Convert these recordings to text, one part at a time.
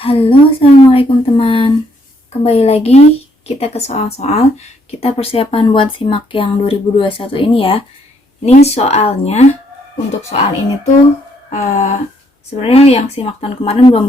Halo, assalamualaikum teman. Kembali lagi kita ke soal-soal. Kita persiapan buat simak yang 2021 ini ya. Ini soalnya, untuk soal ini tuh sebenarnya yang simak tahun kemarin belum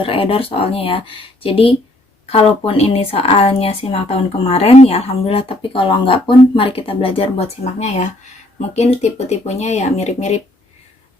beredar soalnya ya. Jadi kalaupun ini soalnya simak tahun kemarin ya alhamdulillah, tapi kalau enggak pun mari kita belajar buat simaknya ya. Mungkin tipe-tipenya ya mirip-mirip.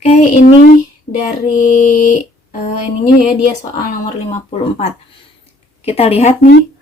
Oke, ini dari ininya ya, dia soal nomor 54. Kita lihat nih,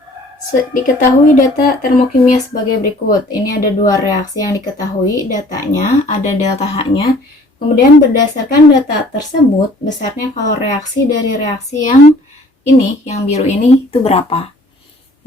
diketahui data termokimia sebagai berikut. Ini ada dua reaksi yang diketahui datanya, ada delta H-nya. Kemudian berdasarkan data tersebut, besarnya kalau reaksi dari reaksi yang ini, yang biru ini itu berapa.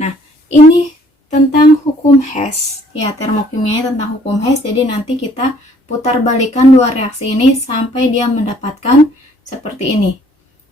Nah, ini tentang hukum Hess. Ya, termokimia tentang hukum Hess. Jadi nanti kita putar balikan dua reaksi ini sampai dia mendapatkan seperti ini.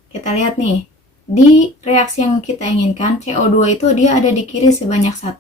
Kita lihat nih, di reaksi yang kita inginkan, CO2 itu dia ada di kiri sebanyak 1.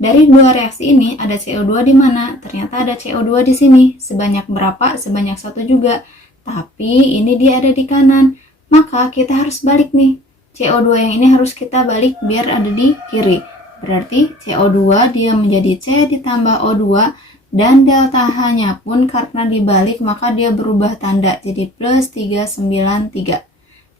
Dari dua reaksi ini ada CO2 di mana? Ternyata ada CO2 di sini. Sebanyak berapa? Sebanyak 1 juga. Tapi ini dia ada di kanan. Maka kita harus balik nih. CO2 yang ini harus kita balik biar ada di kiri. Berarti CO2 dia menjadi C ditambah O2 dan delta H-nya pun karena dibalik maka dia berubah tanda jadi plus 393.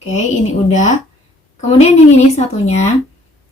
Oke, ini udah. Kemudian yang ini satunya,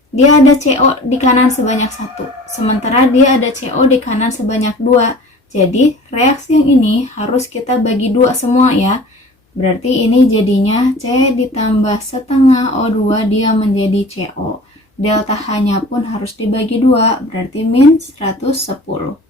dia ada CO di kanan sebanyak 1. Sementara dia ada CO di kanan sebanyak 2. Jadi reaksi yang ini harus kita bagi 2 semua ya. Berarti ini jadinya C ditambah setengah O2 dia menjadi CO. Delta H-nya pun harus dibagi 2, berarti min 110.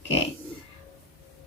Oke.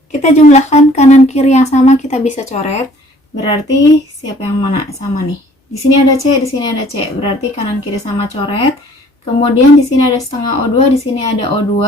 Kita jumlahkan kanan kiri yang sama, kita bisa coret. Berarti siapa yang mana sama nih? Di sini ada C, di sini ada C. Berarti kanan kiri sama coret. Kemudian di sini ada setengah O2, di sini ada O2.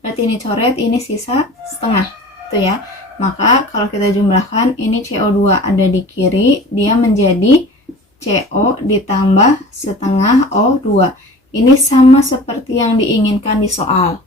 Berarti ini coret, ini sisa setengah. Itu ya. Maka kalau kita jumlahkan, ini CO2 ada di kiri, dia menjadi CO ditambah setengah O2. Ini sama seperti yang diinginkan di soal.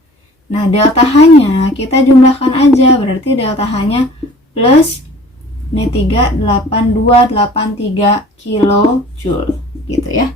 Nah, delta H-nya kita jumlahkan aja. Berarti delta H-nya plus ini 38283 kilojoule gitu ya.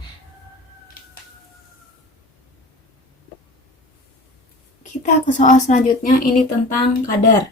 Kita ke soal selanjutnya, ini tentang kadar.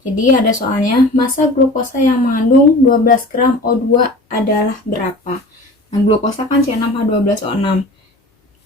Jadi ada soalnya, massa glukosa yang mengandung 12 gram O2 adalah berapa? Nah, glukosa kan C6H12O6.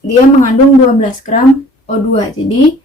Dia mengandung 12 gram O2. Jadi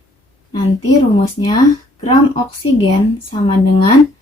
nanti rumusnya gram oksigen sama dengan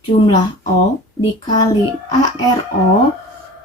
jumlah O dikali ARO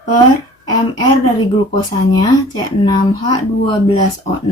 per MR dari glukosanya C6H12O6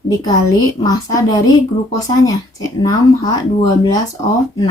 dikali massa dari glukosanya C6H12O6.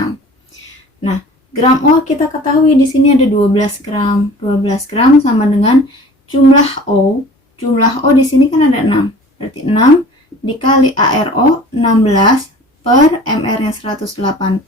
Nah, gram O kita ketahui di sini ada 12 gram. 12 gram sama dengan jumlah O. Jumlah O di sini kan ada 6. Berarti 6 dikali ARO 16 per MR-nya 180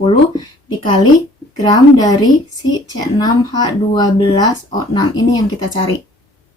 dikali gram dari si C6H12O6 ini yang kita cari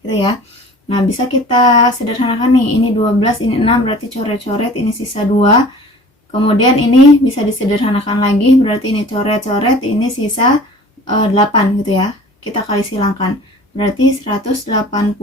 gitu ya. Nah, bisa kita sederhanakan nih, ini 12, ini 6, berarti coret-coret, ini sisa 2. Kemudian ini bisa disederhanakan lagi, berarti ini coret-coret, ini sisa 8 gitu ya. Kita kali silangkan, berarti 180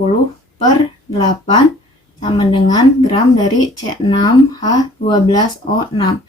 per 8 sama dengan gram dari C6H12O6.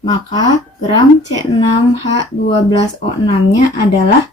Maka gram C6H12O6-nya adalah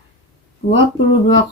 22,5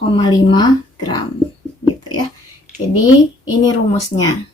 gram gitu ya. Jadi ini rumusnya.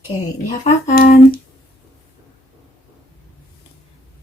Oke, dihafalkan.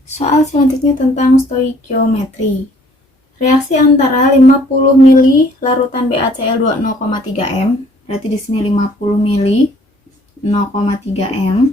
Soal selanjutnya tentang stoikiometri. Reaksi antara 50 ml larutan BaCl2 0,3 m, berarti di sini 50 ml 0,3 m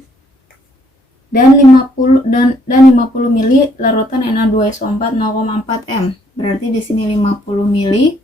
dan 50 ml larutan Na2SO4 0,4 m, berarti di sini 50 ml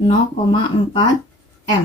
0,4 m.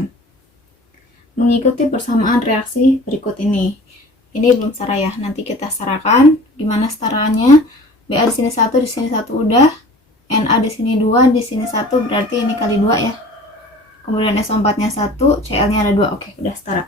Mengikuti persamaan reaksi berikut ini. Ini belum setara ya, nanti kita setarakan. Gimana setaranya? Ba di sini 1, di sini 1 udah. Na di sini 2, di sini 1, berarti ini kali 2 ya. Kemudian SO4-nya 1, Cl-nya ada 2. Oke, udah setara.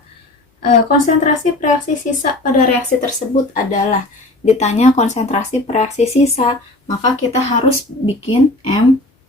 Konsentrasi reaksi sisa pada reaksi tersebut adalah, ditanya konsentrasi reaksi sisa, maka kita harus bikin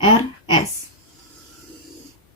MRS.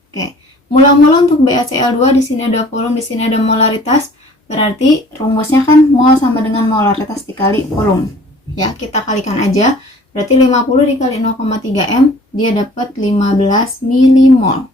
Oke, mula-mula untuk BaCl2 di sini ada volume, di sini ada molaritas. Berarti rumusnya kan mol sama dengan molaritas dikali volume. Ya, kita kalikan aja. Berarti 50 dikali 0,3 M, dia dapat 15 milimol.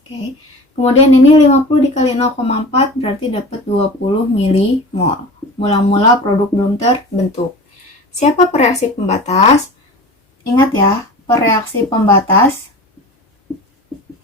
Oke. Kemudian ini 50 dikali 0,4 berarti dapat 20 milimol. Mula-mula produk belum terbentuk. Siapa pereaksi pembatas? Ingat ya, pereaksi pembatas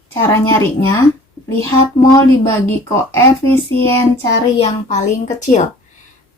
cara nyarinya, lihat mol dibagi koefisien, cari yang paling kecil.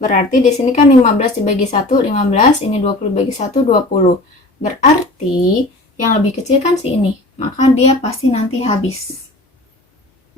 Berarti di sini kan 15 dibagi 1, 15, ini 20 dibagi 1, 20. Berarti yang lebih kecil kan si ini, maka dia pasti nanti habis.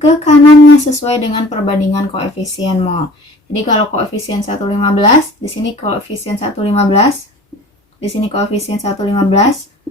Ke kanannya sesuai dengan perbandingan koefisien mol. Jadi kalau koefisien 1,15, di sini koefisien 1,15, di sini koefisien 1,15,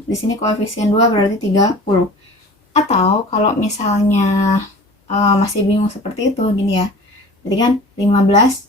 di sini koefisien 2 berarti 30. Atau kalau misalnya masih bingung seperti itu, gini ya. Jadi kan 15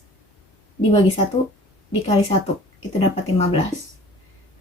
dibagi 1 dikali 1, itu dapat 15.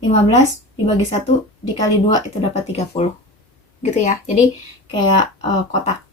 15 dibagi 1 dikali 2, itu dapat 30. Gitu ya. Jadi kayak kotak.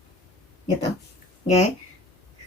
Gitu. Oke.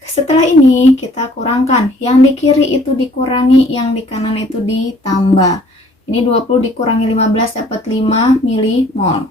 Setelah ini kita kurangkan, yang di kiri itu dikurangi, yang di kanan itu ditambah. Ini 20 dikurangi 15 dapat 5 milimol.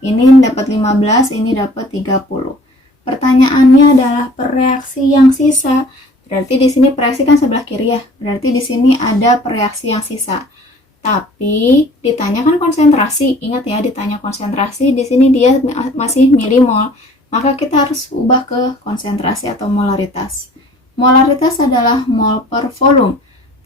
Ini dapat 15, ini dapat 30. Pertanyaannya adalah pereaksi yang sisa. Berarti di sini pereaksi kan sebelah kiri ya. Berarti di sini ada pereaksi yang sisa. Tapi ditanyakan konsentrasi. Ingat ya, ditanya konsentrasi, di sini dia masih milimol. Maka kita harus ubah ke konsentrasi atau molaritas. Molaritas adalah mol per volume.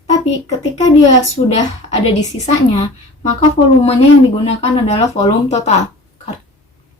Tapi ketika dia sudah ada di sisanya, maka volumenya yang digunakan adalah volume total.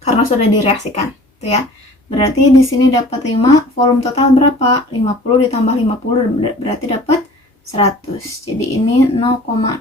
Karena sudah direaksikan. Itu ya. Berarti di sini dapat 5, volume total berapa? 50 ditambah 50 berarti dapat 100. Jadi ini 0,05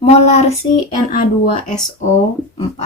molar si Na2SO4.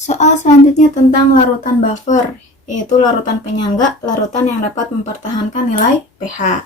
Soal selanjutnya tentang larutan buffer, yaitu larutan penyangga, larutan yang dapat mempertahankan nilai pH.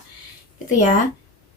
Itu ya.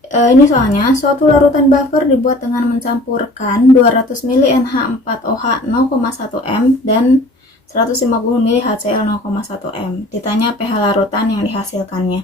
Ini soalnya, suatu larutan buffer dibuat dengan mencampurkan 200 ml NH4OH 0,1 M dan 150 ml HCl 0,1 M. Ditanya pH larutan yang dihasilkannya.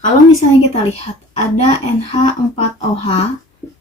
Kalau misalnya kita lihat, ada NH4OH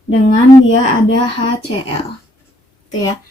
dengan dia ada HCl. Itu ya.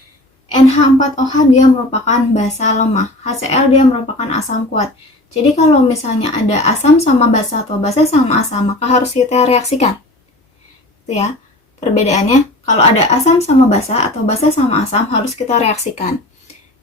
NH4OH dia merupakan basa lemah, HCl dia merupakan asam kuat. Jadi kalau misalnya ada asam sama basa atau basa sama asam, maka harus kita reaksikan. Itu ya. Perbedaannya, kalau ada asam sama basa atau basa sama asam harus kita reaksikan.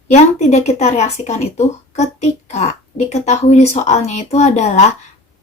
Yang tidak kita reaksikan itu ketika diketahui di soalnya itu adalah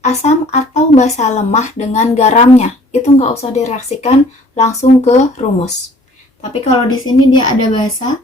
asam atau basa lemah dengan garamnya. Itu nggak usah direaksikan, langsung ke rumus. Tapi kalau di sini dia ada basa,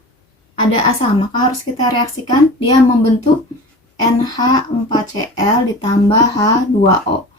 ada asam, maka harus kita reaksikan. Dia membentuk NH4Cl ditambah H2O.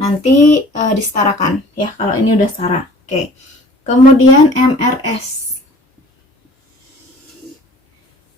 Nanti disetarakan ya kalau ini udah setara. Oke. Kemudian MRS.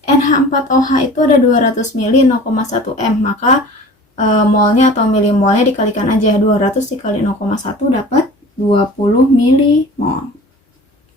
NH4OH itu ada 200 ml 0,1 M, maka molnya atau milimolnya dikalikan aja. 200 dikali 0,1 dapat 20 milimol.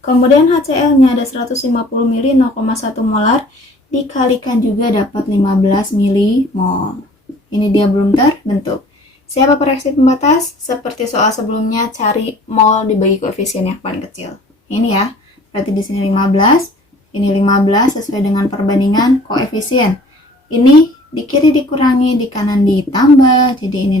Kemudian HCl-nya ada 150 ml 0,1 molar, dikalikan juga dapat 15 milimol. Ini dia belum terbentuk. Siapa pereaksi pembatas? Seperti soal sebelumnya, cari mol dibagi koefisien yang paling kecil. Ini ya, berarti di sini 15, ini 15 sesuai dengan perbandingan koefisien. Ini di kiri dikurangi, di kanan ditambah, jadi ini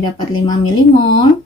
dapat 5 milimol.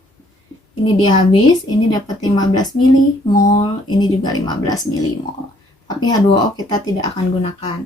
Ini dia habis, ini dapat 15 milimol, ini juga 15 milimol. Tapi H2O kita tidak akan gunakan.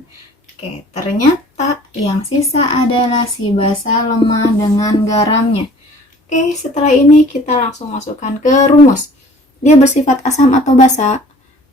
Oke, ternyata yang sisa adalah si basa lemah dengan garamnya. Oke, setelah ini kita langsung masukkan ke rumus. Dia bersifat asam atau basa.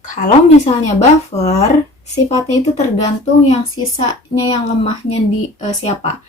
Kalau misalnya buffer, sifatnya itu tergantung yang sisanya yang lemahnya di siapa.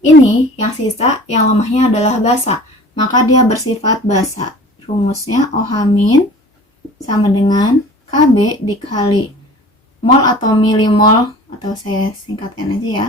Ini yang sisa, yang lemahnya adalah basa. Maka dia bersifat basa. Rumusnya OH- sama dengan KB dikali mol atau milimol, atau saya singkatkan aja ya,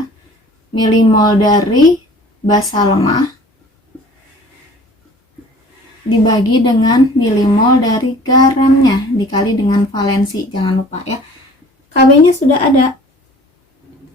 milimol dari basa lemah dibagi dengan milimol dari garamnya dikali dengan valensi, jangan lupa ya. Kb-nya sudah ada,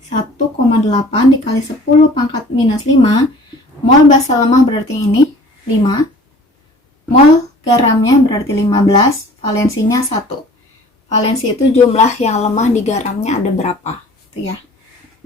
1,8 dikali 10 pangkat minus 5, mol basa lemah berarti ini 5, mol garamnya berarti 15, valensinya 1. Valensi itu jumlah yang lemah di garamnya ada berapa, itu ya.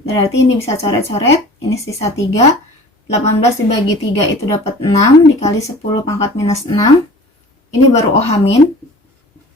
Berarti ini bisa coret-coret, ini sisa 3, 18 dibagi 3 itu dapat 6, dikali 10 pangkat minus 6, ini baru OH min.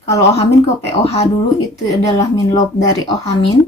Kalau OH min ke POH dulu, itu adalah min log dari OH min.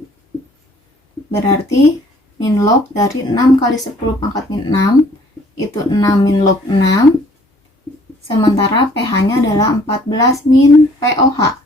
Berarti min log dari 6 kali 10 pangkat min 6, itu 6 min log 6. Sementara pH-nya adalah 14 min POH.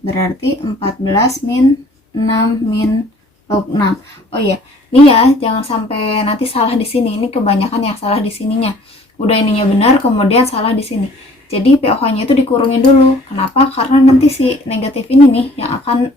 Berarti 14 min 6 min log 6. Oh iya, ini ya jangan sampai nanti salah di sini. Ini kebanyakan yang salah di sininya. Udah ininya benar, kemudian salah di sini. Jadi pOH-nya itu dikurungin dulu. Kenapa? Karena nanti si negatif ini nih yang akan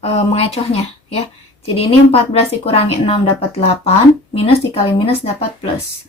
mengecohnya ya. Jadi ini 14 dikurangi 6 dapat 8, minus dikali minus dapat plus.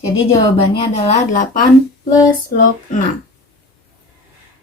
Jadi jawabannya adalah 8 plus log 6.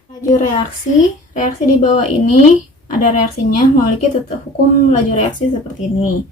Laju reaksi di bawah ini ada reaksinya memiliki hukum laju reaksi seperti ini.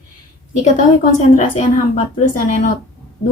Diketahui konsentrasi NH4+ dan NO2-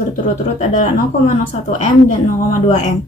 berturut-turut adalah 0,01 m dan 0,2 m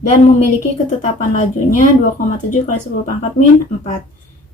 dan memiliki ketetapan lajunya 2,7 kali 10 pangkat min 4.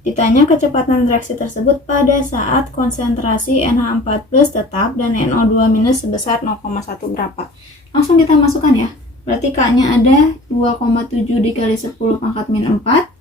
Ditanya kecepatan reaksi tersebut pada saat konsentrasi NH4+ tetap dan NO2- sebesar 0,1 berapa. Langsung kita masukkan ya. Berarti K-nya ada 2,7 dikali 10 pangkat min 4.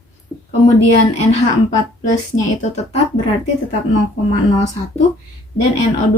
Kemudian NH4+-nya itu tetap, berarti tetap 0,01. Dan NO2-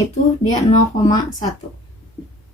itu dia 0,1.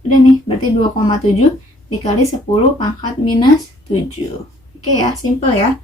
Udah nih, berarti 2,7 dikali 10 pangkat minus 7. Oke ya, simple ya.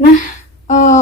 Nah,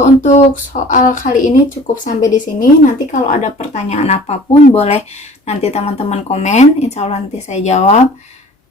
untuk soal kali ini cukup sampai di sini. Nanti kalau ada pertanyaan apapun boleh nanti teman-teman komen. Insya Allah nanti saya jawab.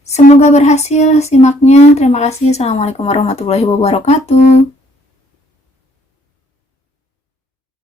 Semoga berhasil simaknya. Terima kasih. Assalamualaikum warahmatullahi wabarakatuh.